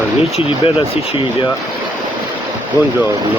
Amici di Bella Sicilia, buongiorno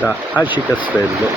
da Aci Castello.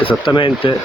Esattamente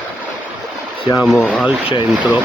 siamo al centro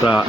tra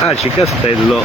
Aci Castello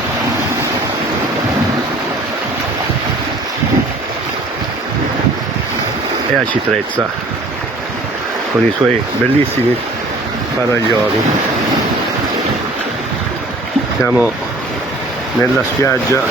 e Aci Trezza, con i suoi bellissimi faraglioni. Siamo nella spiaggia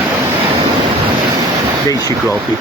dei Ciclopi.